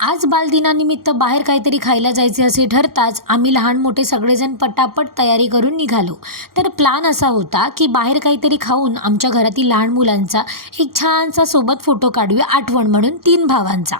आज बालदिनानिमित्त बाहेर काहीतरी खायला जायचे असे ठरताच आम्ही लहान मोठे सगळेजण पटापट तयारी करून निघालो. तर प्लॅन असा होता की बाहेर काहीतरी खाऊन आमच्या घरातील लहान मुलांचा एक छानसा सोबत फोटो काढूया, आठवण म्हणून 3 भावांचा.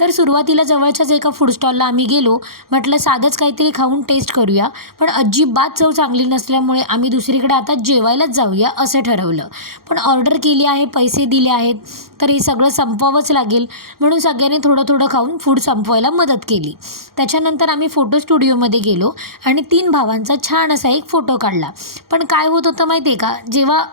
तर सुरुवातीला जवळच्याच एका फूड स्टॉलला आम्ही गेलो. म्हटलं साधंच काहीतरी खाऊन टेस्ट करूया, पण अजिबात चव चांगली नसल्यामुळे आम्ही दुसरीकडे आता जेवायलाच जाऊया असं ठरवलं. पण ऑर्डर केली आहे, पैसे दिले आहेत, तर हे सगळं संपवावंच लागेल, म्हणून सगळ्यांनी थोडं थोडं खाऊन फूड संपवायला मदत केली. त्याच्यानंतर आम्ही फोटो स्टुडिओमध्ये गेलो आणि 3 भावांचा छान असा एक फोटो काढला. पण काय होत होतं माहिती आहे का, जेव्हा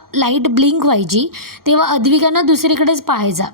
लाईट ब्लिंक व्हायची तेव्हा अद्विकानं दुसरीकडेच पाहायचा.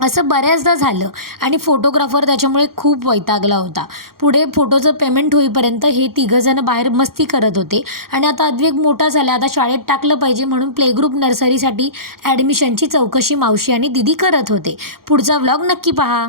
असं बऱ्याचदा झालं आणि फोटोग्राफर त्याच्यामुळे खूप वैतागला होता. पुढे फोटोचं पेमेंट होईपर्यंत हे तिघंजणं बाहेर मस्ती करत होते आणि आता अद्विक मोठा झाला, आता शाळेत टाकलं पाहिजे म्हणून प्लेग्रुप नर्सरीसाठी ॲडमिशनची चौकशी मावशी आणि दीदी करत होते. पुढचा व्लॉग नक्की पहा.